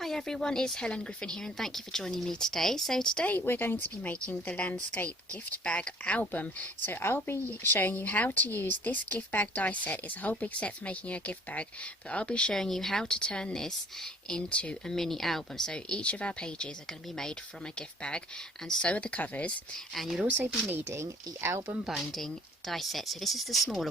Hi everyone, it's Helen Griffin here and thank you for joining me today. So today we're going to be making the landscape gift bag album. So I'll be showing you how to use this gift bag die set. It's a whole big set for making a gift bag, but I'll be showing you how to turn this into a mini album. So each of our pages are going to be made from a gift bag, and so are the covers, and you'll also be needing the album binding die set. So this is the smaller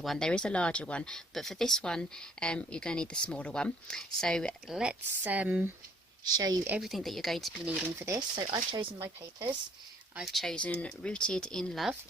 one. There is a larger one, but for this one you're going to need the smaller one. So let's show you everything that you're going to be needing for this. So I've chosen my papers. I've chosen Rooted in Love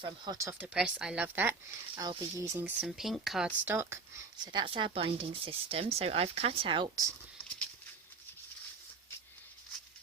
from Hot Off the Press. I love that. I'll be using some pink cardstock. So that's our binding system. So I've cut out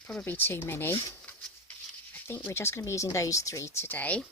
probably too many. I think we're just going to be using those 3 today.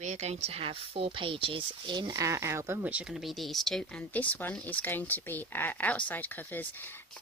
We're going to have 4 pages in our album, which are going to be these 2, and this one is going to be our outside covers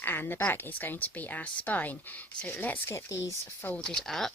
and the back is going to be our spine. So let's get these folded up.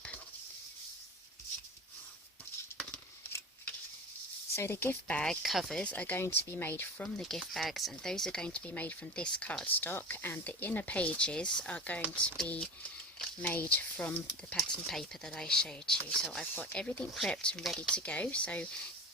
So the gift bag covers are going to be made from the gift bags, and those are going to be made from this cardstock, and the inner pages are going to be made from the pattern paper that I showed you. So I've got everything prepped and ready to go. So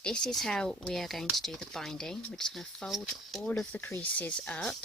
this is how we are going to do the binding. We're just going to fold all of the creases up,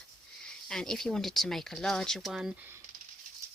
and if you wanted to make a larger one,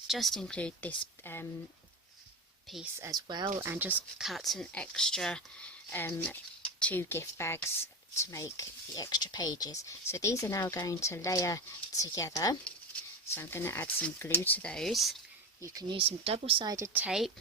just include this piece as well, and just cut an extra 2 gift bags to make the extra pages. So these are now going to layer together, so I'm going to add some glue to those. You can use some double-sided tape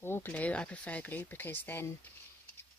or glue. I prefer glue because then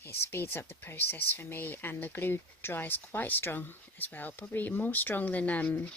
it speeds up the process for me, and the glue dries quite strong as well, probably more strong than a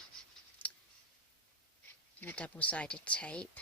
double-sided tape,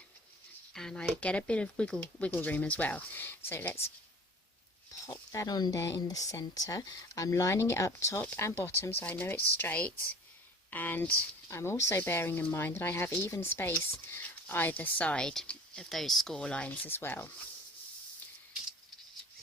and I get a bit of wiggle room as well. So let's pop that on there in the centre. I'm lining it up top and bottom so I know it's straight, and I'm also bearing in mind that I have even space either side of those score lines as well.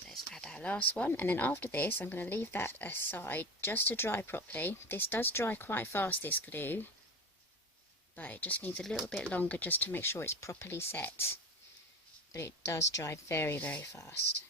Let's add our last one, and then after this I'm going to leave that aside just to dry properly. This does dry quite fast, this glue, but it just needs a little bit longer just to make sure it's properly set, but it does dry very fast.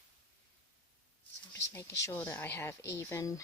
So I'm just making sure that I have even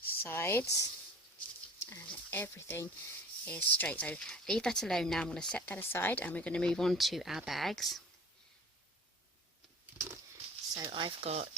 sides and everything is straight. So leave that alone now. I'm going to set that aside and we're going to move on to our bags. So I've got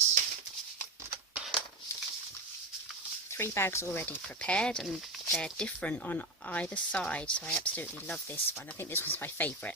3 bags already prepared, and they're different on either side, so I absolutely love this one. I think this one's my favourite,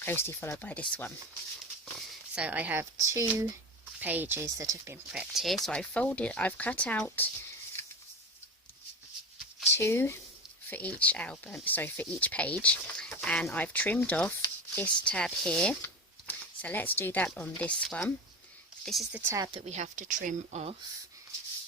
closely followed by this one. So I have 2 pages that have been prepped here. So I've cut out 2 for each for each page, and I've trimmed off this tab here. So let's do that on this one. This is the tab that we have to trim off.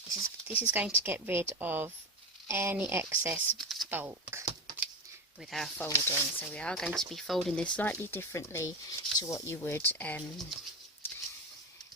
This is going to get rid of any excess bulk with our folding. So we are going to be folding this slightly differently to what you would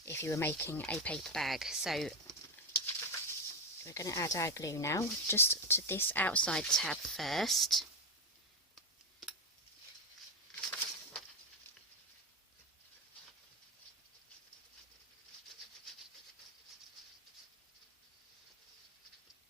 if you were making a paper bag. So we're going to add our glue now, just to this outside tab first.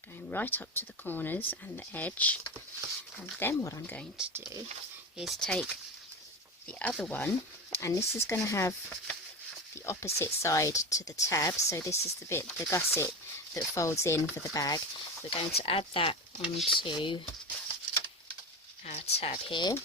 Going right up to the corners and the edge. And then what I'm going to do is take the other one, and this is going to have the opposite side to the tab. So this is the bit, the gusset that folds in for the bag. We're going to add that onto our tab here,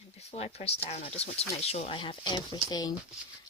and before I press down I just want to make sure I have everything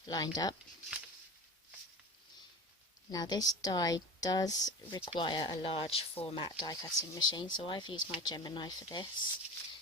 lined up. Now this die does require a large format die cutting machine, so I've used my Gemini for this.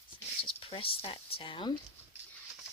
So just press that down. You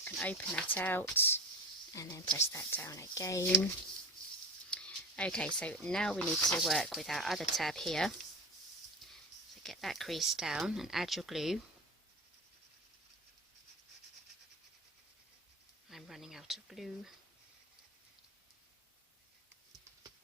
can open that out and then press that down again. Okay, so now we need to work with our other tab here. So get that crease down and add your glue. I'm running out of glue.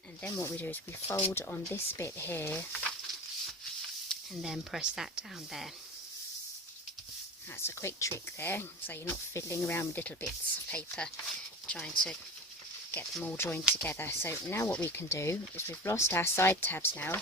And then what we do is we fold on this bit here and then press that down there. That's a quick trick there, so you're not fiddling around with little bits of paper trying to get them all joined together. So now what we can do is, we've lost our side tabs now,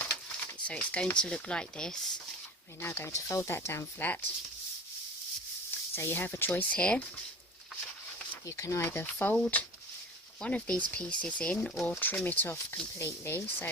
so it's going to look like this. We're now going to fold that down flat. So you have a choice here. You can either fold one of these pieces in or trim it off completely. So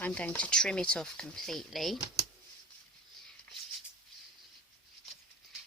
I'm going to trim it off completely.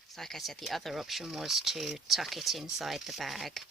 So like I said, the other option was to tuck it inside the bag.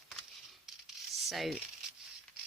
So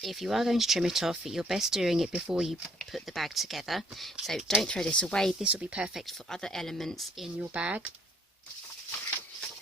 if you are going to trim it off, you're best doing it before you put the bag together. So don't throw this away. This will be perfect for other elements in your bag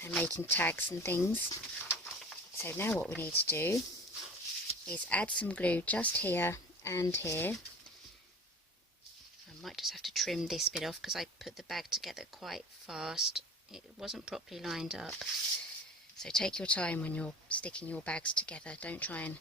and making tags and things. So now what we need to do is add some glue just here and here. I might just have to trim this bit off because I put the bag together quite fast. It wasn't properly lined up. So take your time when you're sticking your bags together. Don't try and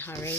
hurry.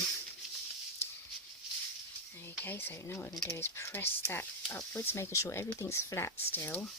Okay, so now what I'm going to do is press that upwards, making sure everything's flat still.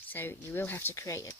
So you will have to create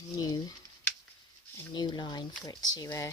a new line for it to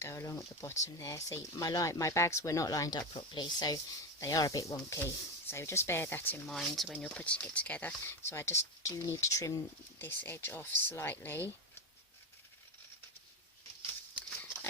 go along at the bottom there. See, my bags were not lined up properly, so they are a bit wonky. So just bear that in mind when you're putting it together. So I just do need to trim this edge off slightly.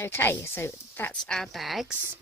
Okay, so that's our bags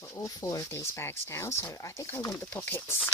for all 4 of these bags now. So I think I want the pockets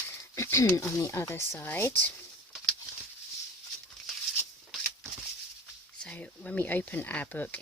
on the other side. So when we open our book,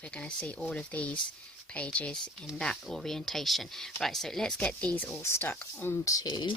we're going to see all of these pages in that orientation. Right, so let's get these all stuck onto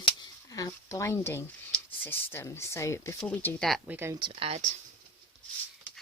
our binding system. So before we do that, we're going to add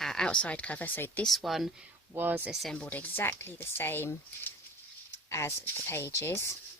our outside cover. So this one was assembled exactly the same as the pages.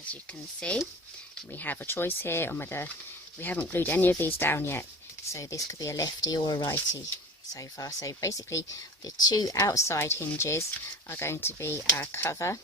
As you can see, we have a choice here on whether, we haven't glued any of these down yet, so this could be a lefty or a righty so far. So basically the 2 outside hinges are going to be our cover.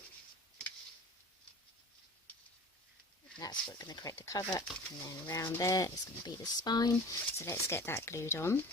That's what's going to create the cover, and then around there is going to be the spine. So let's get that glued on.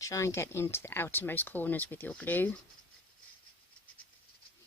Try and get into the outermost corners with your glue.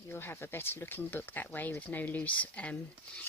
You'll have a better looking book that way with no loose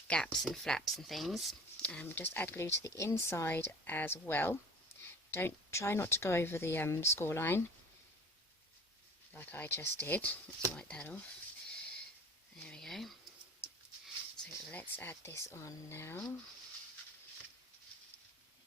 gaps and flaps and things. Just add glue to the inside as well. Try not to go over the score line like I just did. Let's wipe that off. There we go. So let's add this on now.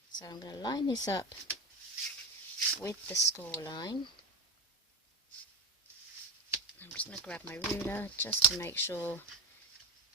So I'm going to line this up with the score line. I'm just going to grab my ruler just to make sure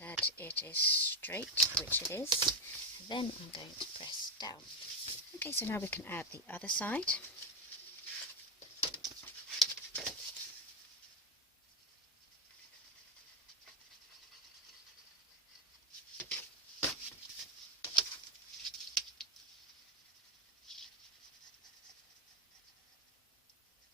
that it is straight, which it is. And then I'm going to press down. Okay, so now we can add the other side.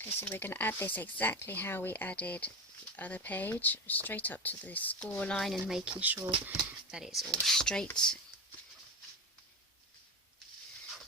Okay, so we're going to add this exactly how we added the other page, straight up to the score line and making sure that it's all straight.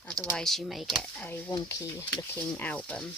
Otherwise you may get a wonky looking album.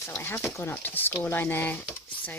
So I haven't gone up to the score line there, so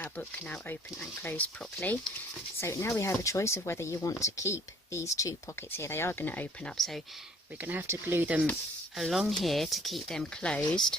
our book can now open and close properly. So now we have a choice of whether you want to keep these 2 pockets here. They are going to open up, so we're going to have to glue them along here to keep them closed,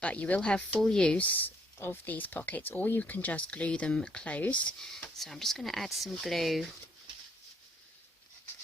but you will have full use of these pockets, or you can just glue them closed. So I'm just going to add some glue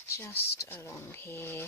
just along here.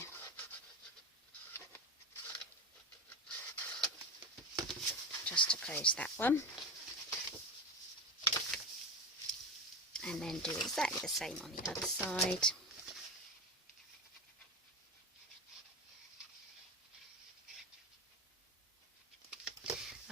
Just to close that one. And then do exactly the same on the other side.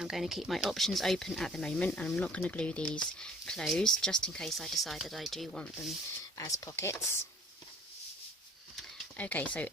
I'm going to keep my options open at the moment, and I'm not going to glue these closed, just in case I decide that I do want them as pockets. Okay, so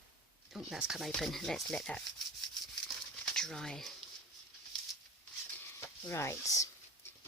oh, that's come open. Let's let that dry. Right,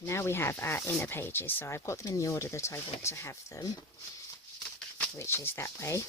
now we have our inner pages. So I've got them in the order that I want to have them, which is that way.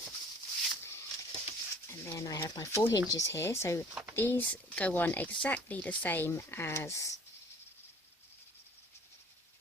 And then I have my 4 hinges here. So these go on exactly the same as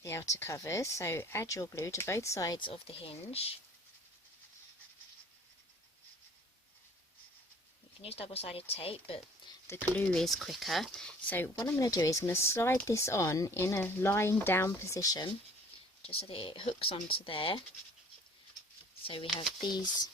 the outer covers. So add your glue to both sides of the hinge. You can use double-sided tape, but the glue is quicker. So what I'm going to do is I'm going to slide this on in a lying down position, just so that it hooks onto there. So we have this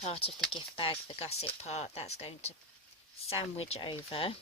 part of the gift bag, the gusset part, that's going to sandwich over.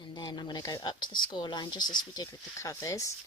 And then I'm going to go up to the score line, just as we did with the covers.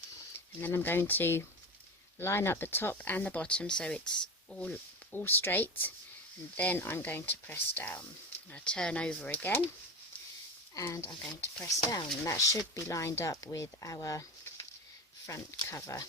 And then I'm going to line up the top and the bottom so it's all straight. And then I'm going to press down. I'm going to turn over again, and I'm going to press down, and that should be lined up with our front cover,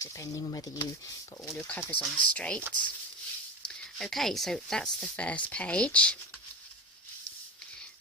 depending on whether you got all your covers on straight. Okay, so that's the first page.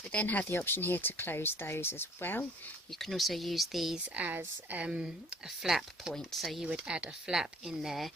We then have the option here to close those as well. You can also use these as a flap point, so you would add a flap in there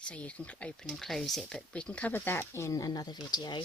so you can open and close it, but we can cover that in another video.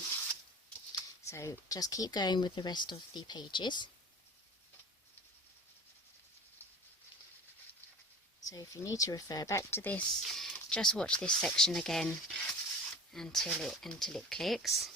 So just keep going with the rest of the pages. So if you need to refer back to this, just watch this section again until it clicks.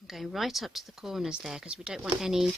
I'm going right up to the corners there because we don't want any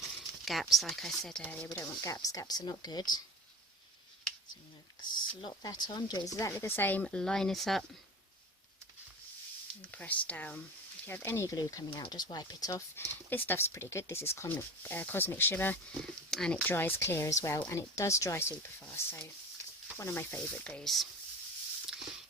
gaps, like I said earlier. We don't want gaps. Gaps are not good. So I'm going to slot that on, do exactly the same, line it up and press down. If you have any glue coming out, just wipe it off. This stuff's pretty good. This is Cosmic Shimmer, and it dries clear as well, and it does dry super fast, so one of my favourite glues.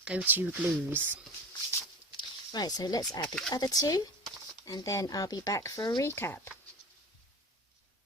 Go-to glues. Right, so let's add the other two, and then I'll be back for a recap.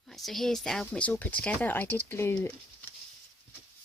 Right, so here's the album. It's all put together. I did glue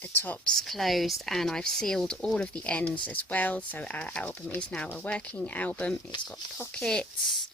the tops closed, and I've sealed all of the ends as well, so our album is now a working album. It's got pockets,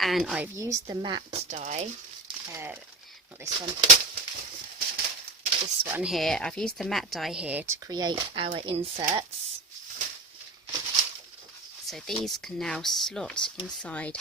and I've used the matte die, not this one, this one here. I've used the matte die here to create our inserts, so these can now slot inside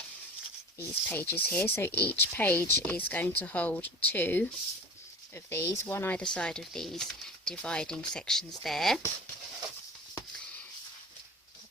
these pages here. So each page is going to hold 2 of these, one either side of these dividing sections there. I'll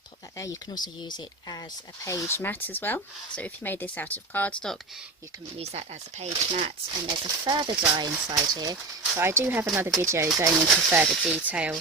pop that there. You can also use it as a page mat as well. So if you made this out of cardstock, you can use that as a page mat. And there's a further die inside here. So I do have another video going into further detail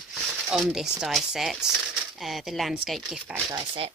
on this die set, the landscape gift bag die set.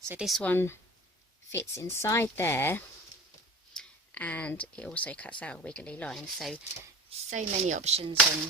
So this one fits inside there, and it also cuts out a wiggly line. So many options on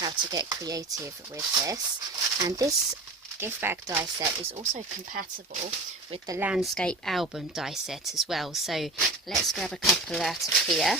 how to get creative with this. And this gift bag die set is also compatible with the landscape album die set as well. So let's grab a couple out of here.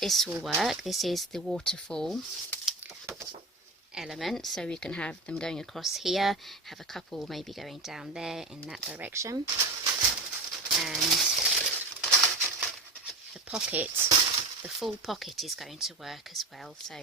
This will work. This is the waterfall element, so we can have them going across here, have a couple maybe going down there in that direction, and the pocket, the full pocket is going to work as well, so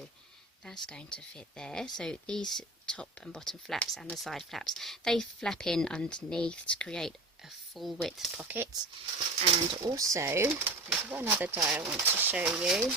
that's going to fit there. So these top and bottom flaps and the side flaps, they flap in underneath to create a full width pocket. And also there's one other die I want to show you.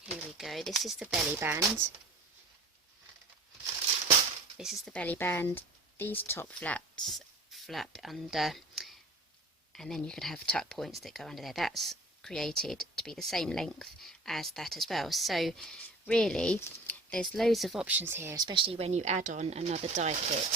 Here we go. This is the belly band. This is the belly band. These top flaps flap under, and then you can have tuck points that go under there. That's created to be the same length as that as well. So really there's loads of options here, especially when you add on another die kit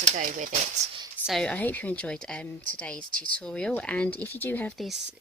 to go with it. So I hope you enjoyed today's tutorial, and if you do have this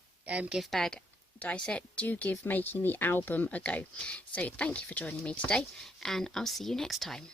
gift bag die set, do give making the album a go. So thank you for joining me today, and I'll see you next time.